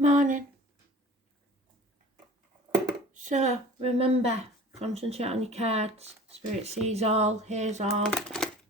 Morning. So remember, concentrate on your cards. Spirit sees all, hears all,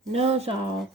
knows all,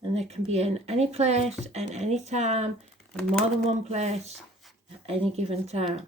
and they can be in any place at any time, in more than one place at any given time.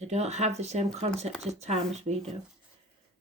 They don't have the same concept of time as we do.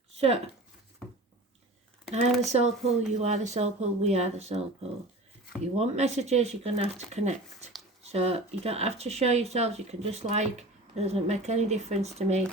So, I am the soul pool, you are the soul pool, we are the soul pool. If you want messages, you're going to have to connect. So you don't have to show yourselves, you can just like, it doesn't make any difference to me.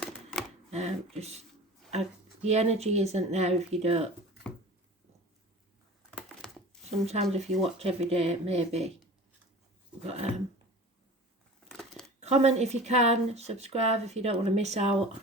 The energy isn't there if you don't. Sometimes if you watch every day, maybe. But comment if you can, subscribe if you don't want to miss out.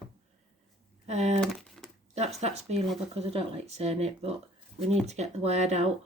That's me, lover, because I don't like saying it, but we need to get the word out.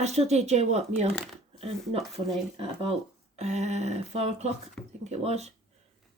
Astral DJ woke me up, and not funny, at about 4 o'clock, I think it was,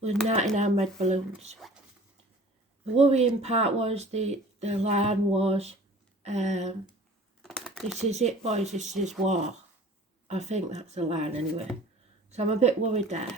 with 99 red balloons. The worrying part was the line was, this is it, boys, this is war. I think that's the line anyway. So I'm a bit worried there.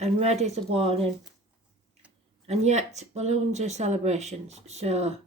And red is a warning. And yet, balloons are celebrations. So,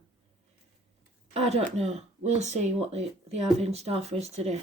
I don't know. We'll see what they have in store for us today.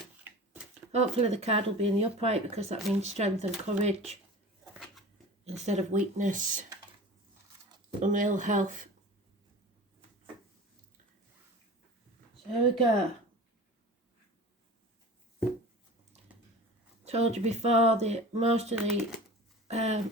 Hopefully the card will be in the upright, because that means strength and courage instead of weakness and ill health. So here we go. Told you before that most of the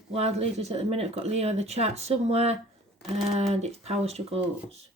wild leaders at the minute have got Leo in the chart somewhere, and it's power struggles.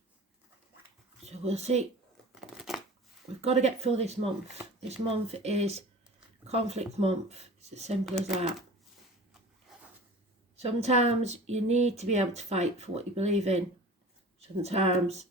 So we'll see. We've got to get through this month. This month is conflict month. It's as simple as that. Sometimes you need to be able to fight for what you believe in. Sometimes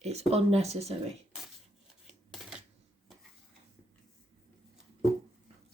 it's unnecessary.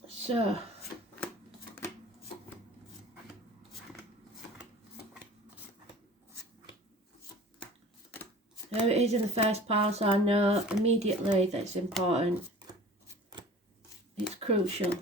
So, there it is in the first pile, so I know immediately that it's important. It's crucial.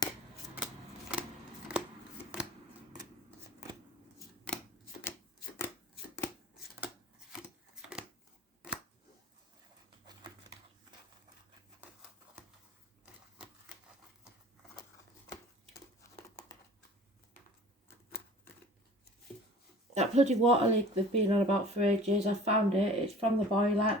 That bloody water leak they've been on about for ages, I found it. It's from the boiler.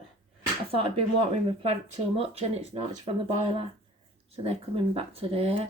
I thought I'd been watering my plant too much, and it's not. It's from the boiler. So they're coming back today.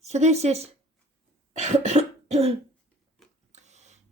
So this is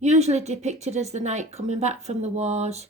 usually depicted as the knight coming back from the wars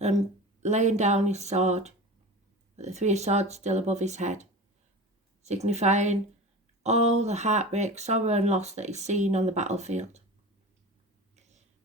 and laying down his sword, with the three of swords still above his head, signifying all the heartbreak, sorrow and loss that he's seen on the battlefield.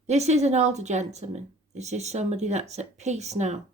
This is an older gentleman. This is somebody that's at peace now.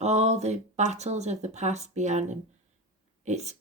All the battles of the past behind him. It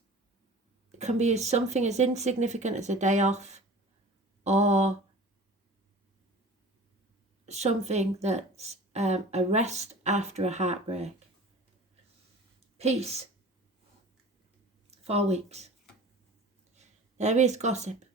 can be something as insignificant as a day off, or something that's a rest after a heartbreak. Peace. 4 weeks. There is gossip.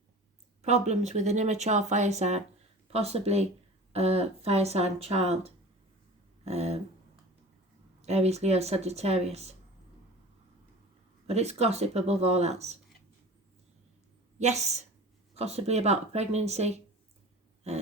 Problems with an immature fire sign, possibly a fire sign child. Aries, Leo, Sagittarius. But it's gossip above all else. Yes, possibly about a pregnancy.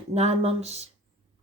9 months,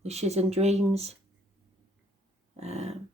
wishes and dreams. And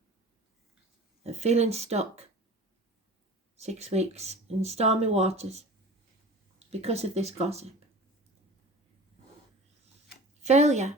feeling stuck. 6 weeks in stormy waters because of this gossip. Failure.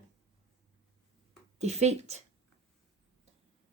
Defeat.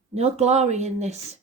No glory in this.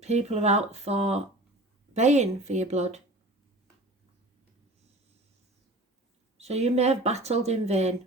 People are out for baying for your blood. So you may have battled in vain.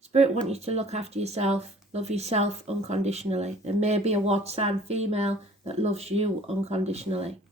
Spirit want you to look after yourself, love yourself unconditionally. There may be a water sign female that loves you unconditionally.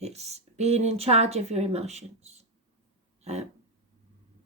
It's being in charge of your emotions.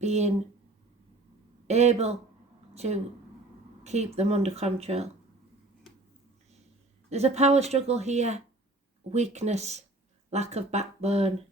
Being able to keep them under control. There's a power struggle here, weakness, lack of backbone,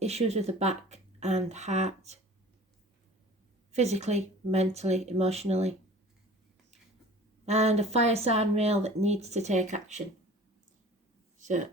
issues with the back and heart, physically, mentally, emotionally, and a fire sign male that needs to take action. So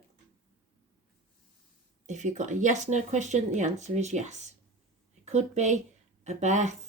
if you've got a yes/no question, the answer is yes. It could be a birth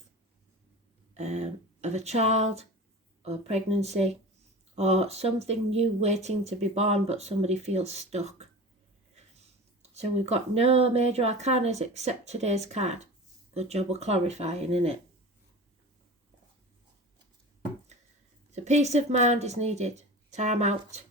of a child or pregnancy, or something new waiting to be born, but somebody feels stuck. So we've got no major arcanas except today's card. Good job of clarifying, innit? So peace of mind is needed. Time out.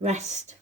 Rest.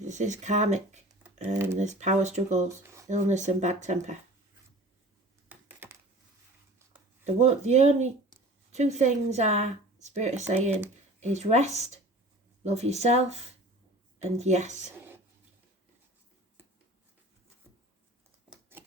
This is karmic, and there's power struggles, illness and bad temper. The only two things our Spirit is saying is rest, love yourself, and yes.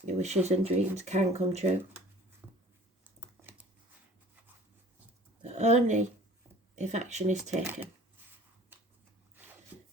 Your wishes and dreams can come true. But only if action is taken.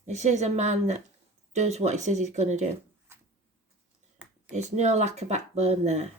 This is a man that does what he says he's going to do. There's no lack of backbone there.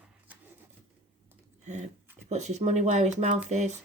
He puts his money where his mouth is,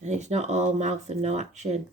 and it's not all mouth and no action.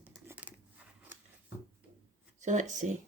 So let's see.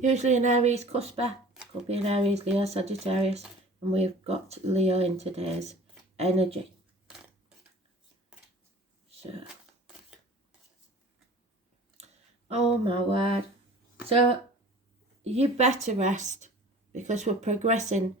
Usually an Aries cusper, could be an Aries, Leo, Sagittarius, and we've got Leo in today's energy. So, oh my word. So you better rest, because we're progressing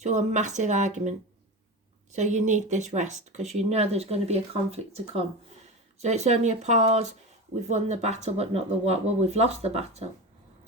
to a massive argument. So you need this rest, because you know there's going to be a conflict to come. So it's only a pause. We've won the battle, but not the war. Well, we've lost the battle,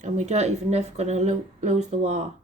and we don't even know if we're going to lose the war.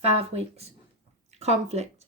5 weeks. Conflict.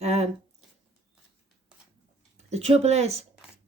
The trouble is,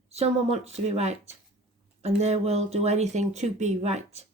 someone wants to be right, and they will do anything to be right.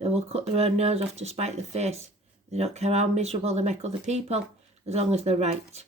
They will cut their own nose off to spite their face. They don't care how miserable they make other people, as long as they're right.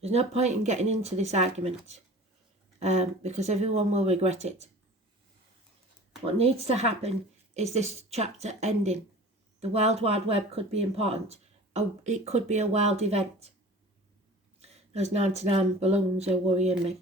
There's no point in getting into this argument, because everyone will regret it. What needs to happen is this chapter ending. The World Wide Web could be important. It could be a wild event. Those 99 balloons are worrying me.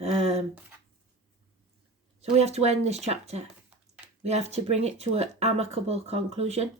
So we have to end this chapter. We have to bring it to an amicable conclusion.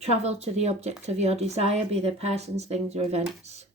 Travel to the object of your desire, be they persons, things or events.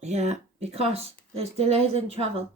Yeah, because there's delays in travel.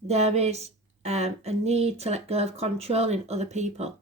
There is a need to let go of controlling other people.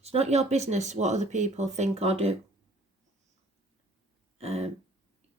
It's not your business what other people think or do.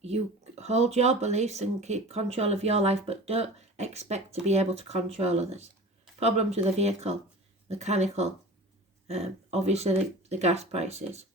You hold your beliefs and keep control of your life, but don't expect to be able to control others. Problems with a vehicle, mechanical, obviously the gas prices.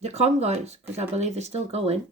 The convoys, because I believe they're still going.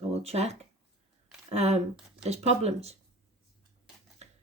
I will check. There's problems.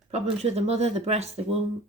Problems with the mother, the breast, the womb,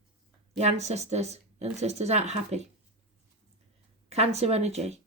the ancestors. The ancestors aren't happy. Cancer energy.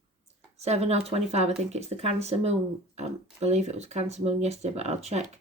7 or 25, I think it's the Cancer moon. I believe it was Cancer moon yesterday, but I'll check.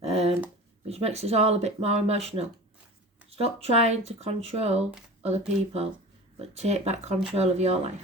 Which makes us all a bit more emotional. Stop trying to control other people, but take back control of your life.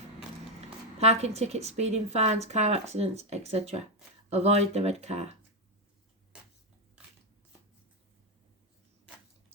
Parking tickets, speeding fines, car accidents, etc. Avoid the red car.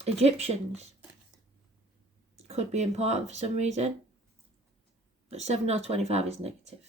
Egyptians could be important for some reason, but 7 or 25 is negative.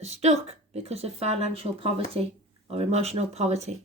Stuck because of financial poverty or emotional poverty.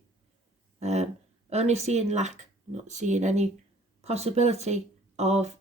Only seeing lack, not seeing any possibility of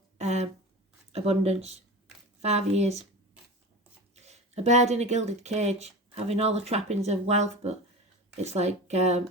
abundance. 5 years. A bird in a gilded cage, having all the trappings of wealth, but it's like trying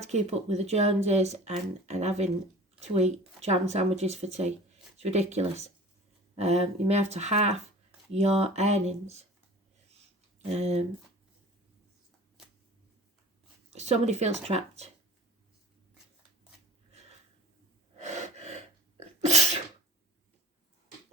to keep up with the Joneses and having to eat jam sandwiches for tea. It's ridiculous. You may have to half your earnings. Somebody feels trapped.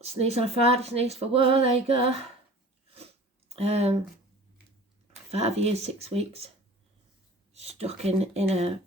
Sneeze on a Friday, sneeze for whoa, there you go. 5 years, 6 weeks. Stuck in a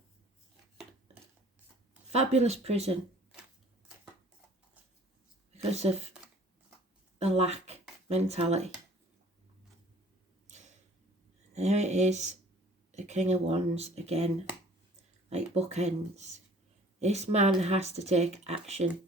fabulous prison because of the lack mentality. There it is, the King of Wands again, like bookends. This man has to take action.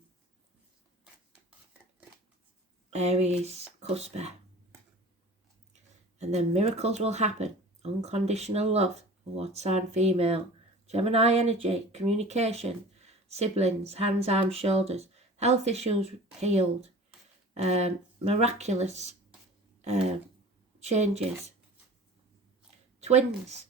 Aries, cusper. And then miracles will happen. Unconditional love for what sign? Female. Gemini energy, communication, siblings, hands, arms, shoulders, health issues healed, miraculous changes, twins,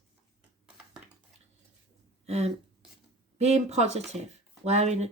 being positive, not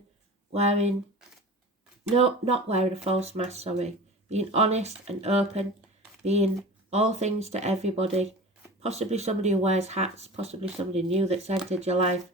wearing a false mask, sorry, being honest and open, being all things to everybody, possibly somebody who wears hats, possibly somebody new that's entered your life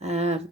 of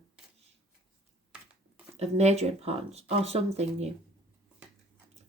major importance, or something new.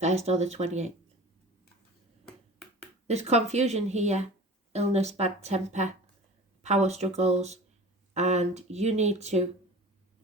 1st or the 28th. There's confusion here, illness, bad temper, power struggles, and you need to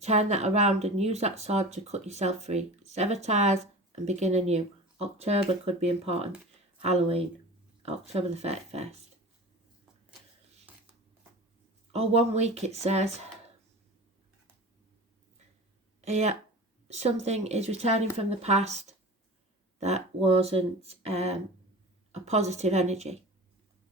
turn that around and use that sword to cut yourself free. Sever ties and begin anew. October could be important. Halloween, October the 31st. Or 1 week, it says. Yeah, something is returning from the past that wasn't a positive energy.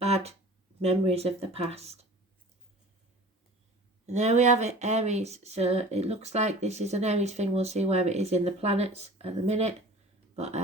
Bad memories of the past. And there we have it, Aries. So it looks like this is an Aries thing. We'll see where it is in the planets at the minute. But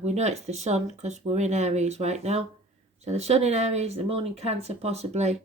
we know it's the sun because we're in Aries right now. So the sun in Aries, the moon in Cancer possibly.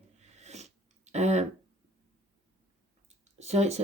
So it's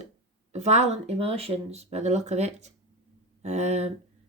violent emotions by the look of it.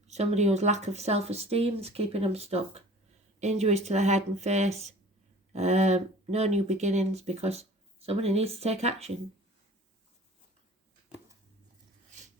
Somebody whose lack of self-esteem is keeping them stuck. Injuries to the head and face. No new beginnings because somebody needs to take action.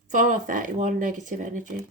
4 or 31 negative energy.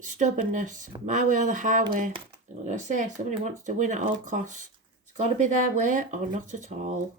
Stubbornness. My way or the highway. Like I say, somebody wants to win at all costs. It's got to be their way or not at all.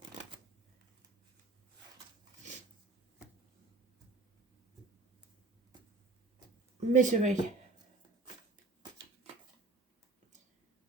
Misery.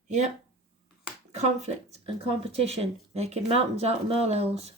Yep. Conflict and competition. Making mountains out of molehills.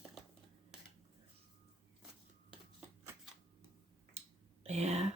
Yeah.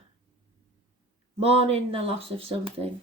Mourning the loss of something.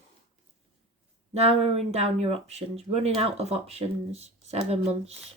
Narrowing down your options. Running out of options. 7 months.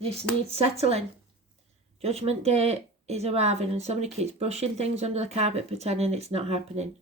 This needs settling. Judgment Day is arriving and somebody keeps brushing things under the carpet pretending it's not happening.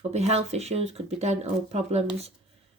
Could be health issues, could be dental problems,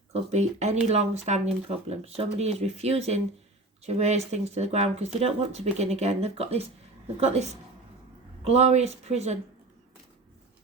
could be any long-standing problem. Somebody is refusing to raise things to the ground because they don't want to begin again. They've got this glorious prison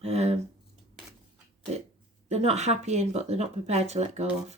that they're not happy in, but they're not prepared to let go of.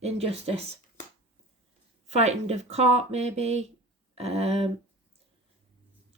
Injustice. Frightened of court, maybe.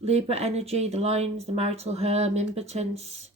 Libra energy, the lines, the marital home, impotence,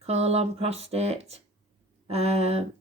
colon, prostate. The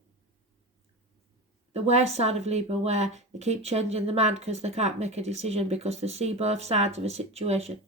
worst side of Libra, where they keep changing the man because they can't make a decision because they see both sides of a situation.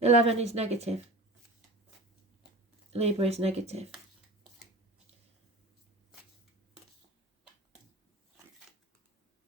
11 is negative. Libra is negative.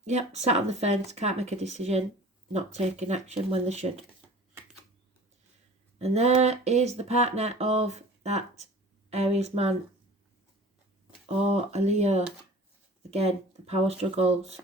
Yep, sat on the fence, can't make a decision, not taking action when they should. And there is the partner of that Aries man, or a Leo. Again, the power struggles.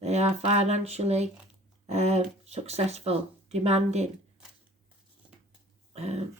They are financially successful, demanding, and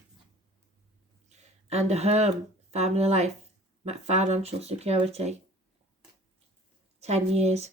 a home, family life, financial security. 10 years.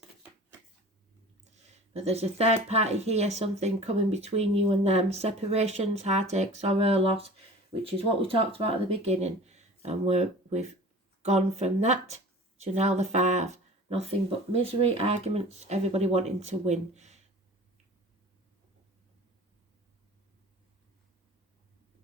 But there's a third party here, something coming between you and them. Separations, heartache, sorrow, loss, which is what we talked about at the beginning. And we've gone from that to now the 5. Nothing but misery, arguments, everybody wanting to win.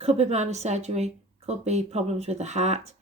Could be minor surgery, could be problems with the heart,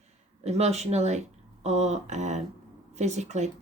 emotionally or physically.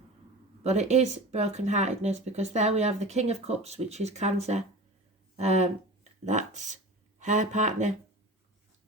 But it is broken-heartedness, because there we have the King of Cups, which is Cancer. That's her partner.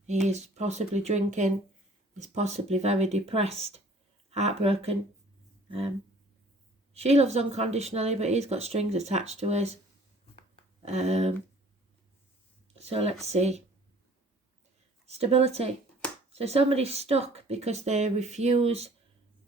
He is possibly drinking. He's possibly very depressed, heartbroken. She loves unconditionally, but he's got strings attached to us. So let's see. Stability. So somebody's stuck because they refuse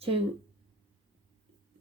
to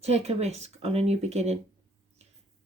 take a risk on a new beginning.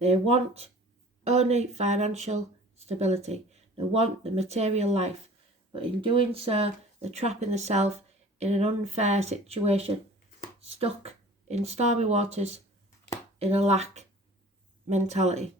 They want only financial stability. They want the material life. But in doing so, they're trapping themselves in an unfair situation, stuck in stormy waters, in a lack mentality.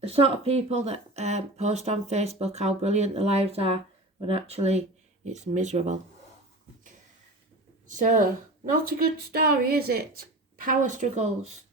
The sort of people that post on Facebook how brilliant their lives are, when actually it's miserable. So, not a good story, is it? Power struggles.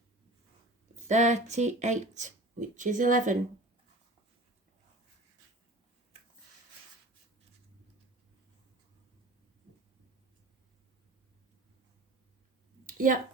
38, which is 11. Yep.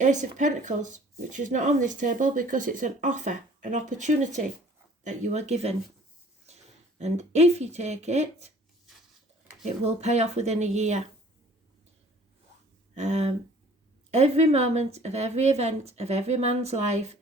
Ace of Pentacles, which is not on this table because it's an offer, an opportunity that you are given. And if you take it, it will pay off within a year. Every moment of every event of every man's life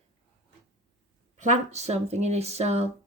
plants something in his soul.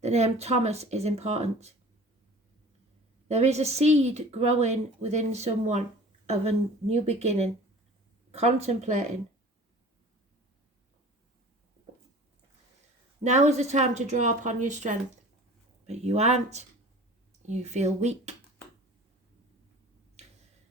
The name Thomas is important. There is a seed growing within someone of a new beginning, contemplating. Now is the time to draw upon your strength, but you aren't. You feel weak.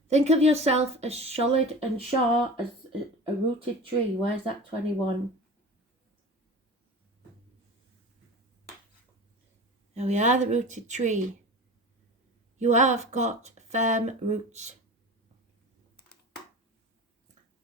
Think of yourself as solid and sure as a rooted tree. Where's that 21? Now we are the rooted tree. You have got firm roots.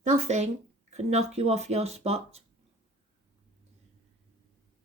Nothing can knock you off your spot.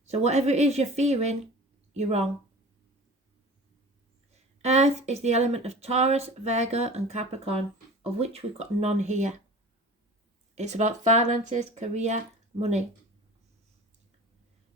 So whatever it is you're fearing, you're wrong. Earth is the element of Taurus, Virgo and Capricorn, of which we've got none here. It's about finances, career, money.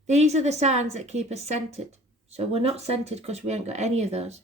These are the signs that keep us centered. So we're not centered because we ain't got any of those.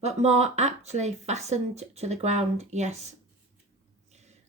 But more aptly fastened to the ground, yes.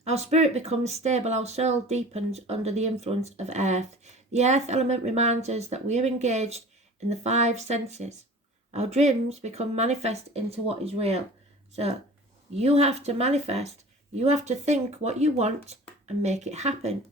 Our spirit becomes stable, our soul deepens under the influence of earth. The earth element reminds us that we are engaged in the 5 senses. Our dreams become manifest into what is real. So you have to manifest, you have to think what you want and make it happen.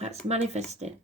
That's manifesting.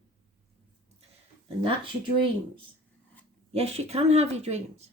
And that's your dreams. Yes, you can have your dreams.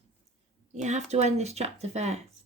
You have to end this chapter first.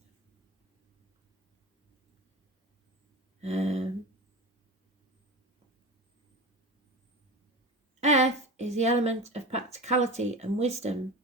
Earth is the element of practicality and wisdom.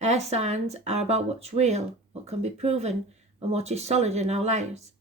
Air signs are about what's real, what can be proven, and what is solid in our lives.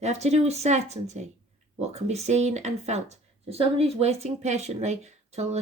They have to do with certainty, what can be seen and felt. So somebody's waiting patiently till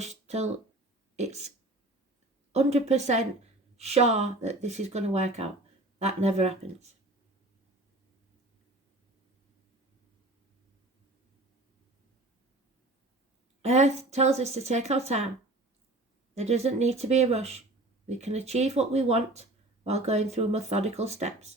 it's 100% sure that this is going to work out. That never happens. Earth tells us to take our time. There doesn't need to be a rush. We can achieve what we want while going through methodical steps.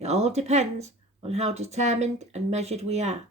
It all depends on how determined and measured we are,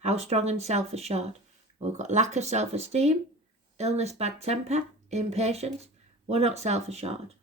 how strong and self-assured. We've got lack of self-esteem, illness, bad temper, impatience. We're not self-assured.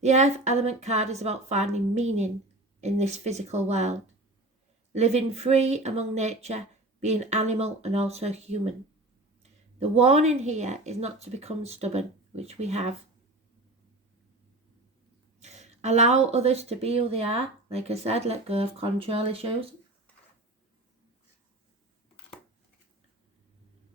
The Earth element card is about finding meaning in this physical world, living free among nature, being animal and also human. The warning here is not to become stubborn, which we have. Allow others to be who they are. Like I said, let go of control issues.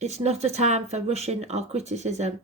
It's not a time for rushing or criticism.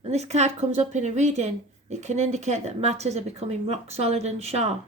When this card comes up in a reading, it can indicate that matters are becoming rock solid and sure,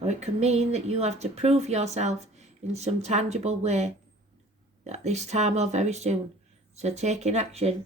or it can mean that you have to prove yourself in some tangible way at this time or very soon. So taking action.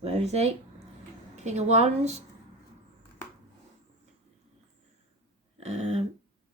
Where is he? King of Wands.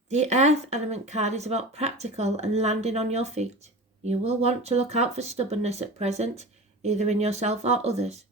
The Earth element card is about practical and landing on your feet. You will want to look out for stubbornness at present, either in yourself or others.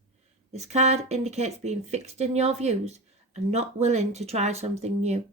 This card indicates being fixed in your views and not willing to try something new.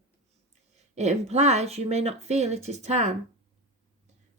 It implies you may not feel it is time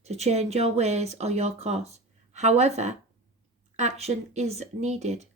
to change your ways or your course. However, action is needed.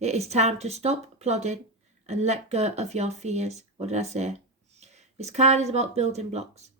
It is time to stop plodding and let go of your fears. What did I say? This card is about building blocks,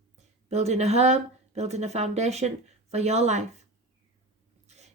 building a home, building a foundation for your life.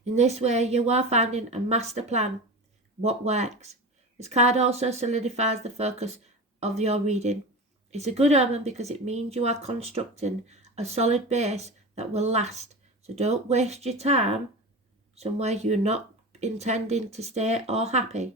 In this way, you are finding a master plan, what works. This card also solidifies the focus of your reading. It's a good omen because it means you are constructing a solid base that will last. So don't waste your time somewhere you're not intending to stay or happy.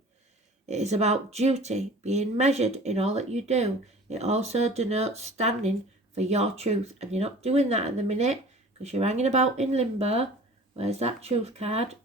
It is about duty, being measured in all that you do. It also denotes standing for your truth, and you're not doing that at the minute because you're hanging about in limbo. Where's that truth card?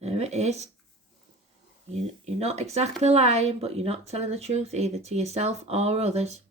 There it is. You're not exactly lying, but you're not telling the truth either to yourself or others.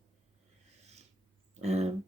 The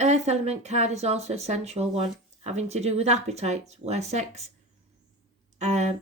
Earth element card is also a sensual one, having to do with appetites, where sex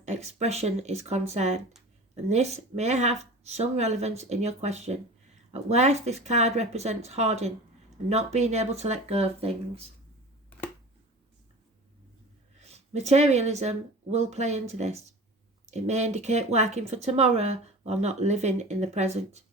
expression is concerned. And this may have some relevance in your question. At worst, this card represents hoarding and not being able to let go of things. Materialism will play into this. It may indicate working for tomorrow while not living in the present.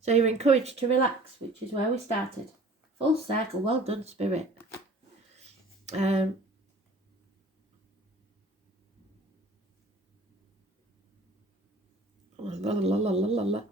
So you're encouraged to relax, which is where we started. Full circle, well done, Spirit. La, la, la, la, la.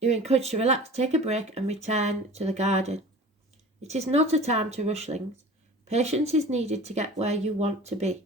You're encouraged to relax, take a break and return to the garden. It is not a time to rush things. Patience is needed to get where you want to be,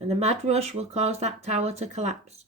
and a mad rush will cause that tower to collapse.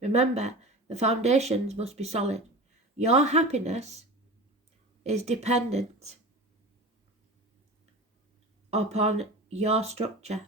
Remember, the foundations must be solid. Your happiness is dependent upon your structure,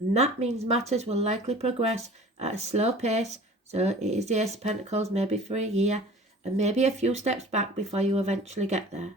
and that means matters will likely progress at a slow pace. So it is the Ace of Pentacles, maybe for a year, and maybe a few steps back before you eventually get there.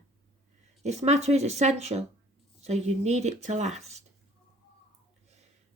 This matter is essential, so you need it to last.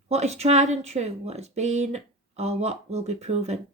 What is tried and true, what has been or what will be proven.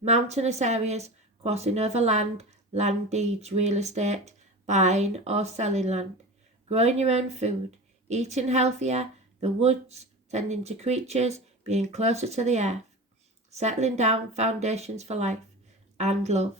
Mountainous areas, crossing over land, land deeds, real estate, buying or selling land, growing your own food, eating healthier, the woods, tending to creatures, being closer to the earth, settling down foundations for life and love,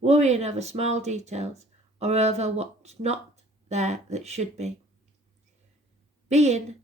worrying over small details or over what's not there that should be. Being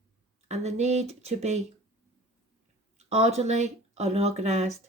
and the need to be orderly, unorganised,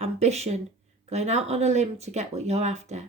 ambition, going out on a limb to get what you're after,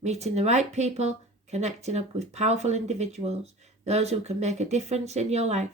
meeting the right people, connecting up with powerful individuals, those who can make a difference in your life.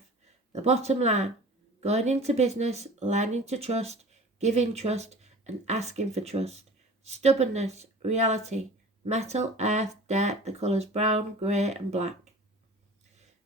The bottom line, going into business, learning to trust, giving trust and asking for trust. Stubbornness, reality, metal, earth, dirt, the colours brown, grey and black.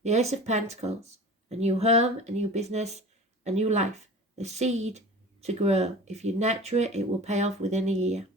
The Ace of Pentacles, a new home, a new business, a new life, the seed to grow. If you nurture it, it will pay off within a year.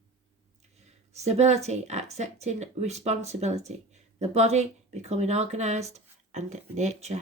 Stability, accepting responsibility, the body becoming organised and nature.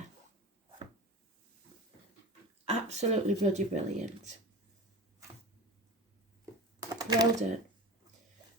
Absolutely bloody brilliant. Well done.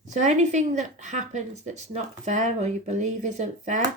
So anything that happens that's not fair or you believe isn't fair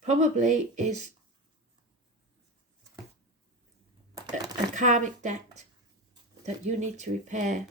probably is a karmic debt that you need to repay.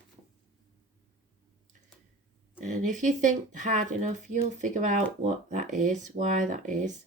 And if you think hard enough, you'll figure out what that is, why that is.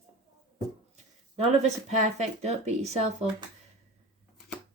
None of us are perfect. Don't beat yourself up.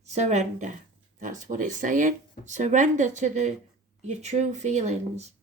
Surrender. That's what it's saying. Surrender to your true feelings.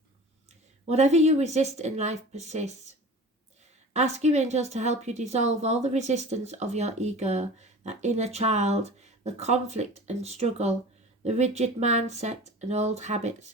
Whatever you resist in life persists. Ask your angels to help you dissolve all the resistance of your ego, that inner child, the conflict and struggle, the rigid mindset and old habits,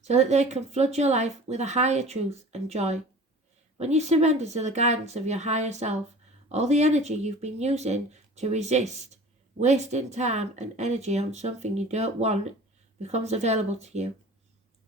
so that they can flood your life with a higher truth and joy. When you surrender to the guidance of your higher self, all the energy you've been using to resist, wasting time and energy on something you don't want, becomes available to you.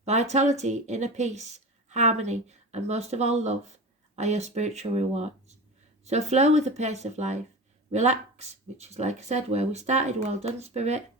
Vitality, inner peace, harmony, and most of all love are your spiritual rewards. So flow with the pace of life. Relax, which is, like I said, where we started. Well done, Spirit.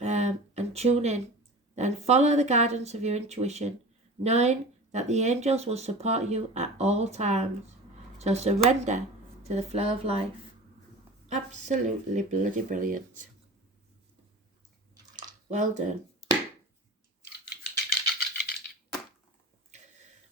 And tune in. Then follow the guidance of your intuition, knowing that the angels will support you at all times. So surrender to the flow of life. Absolutely bloody brilliant. Well done.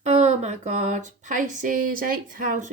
Oh my God. Pisces, 8th house.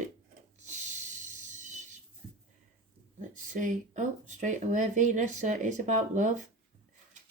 Let's see. Oh, straight away, Venus. So it is about love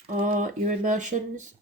or your emotions.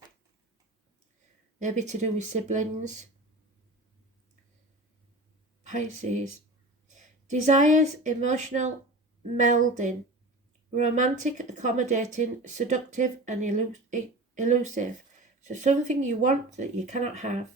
Maybe to do with siblings. Pisces. Desires, emotional melding. Romantic, accommodating, seductive and elusive. So something you want that you cannot have.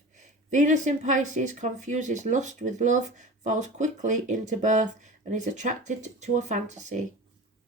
Venus in Pisces confuses lust with love, falls quickly into birth and is attracted to a fantasy.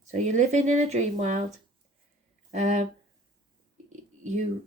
So you're living in a dream world. You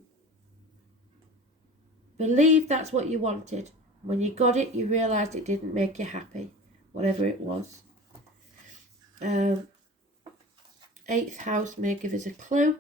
believe that's what you wanted. When you got it, you realised it didn't make you happy, whatever it was. 8th house may give us a clue,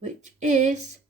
which is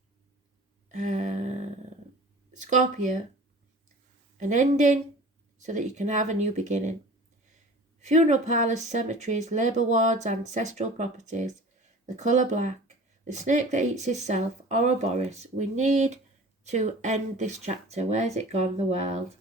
Scorpio. An ending so that you can have a new beginning. Funeral parlours, cemeteries, labour wards, ancestral properties, the colour black, the snake that eats itself, Ouroboros. We need to end this chapter. Where's it gone, the world?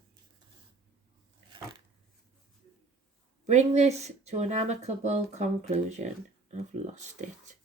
Bring this to an amicable conclusion. I've lost it.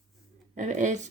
There it is.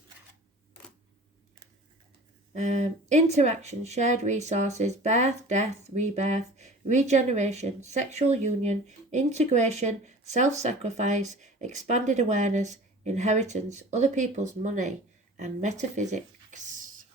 Interaction, shared resources, birth, death, rebirth, regeneration, sexual union, integration, self-sacrifice, expanded awareness, inheritance, other people's money, and metaphysics.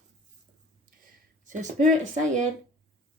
So Spirit is saying,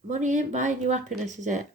money ain't buying you happiness, is it?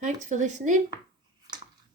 Thanks for listening.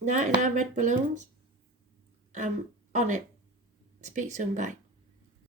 99 red balloons. I'm on it. Speak soon, bye.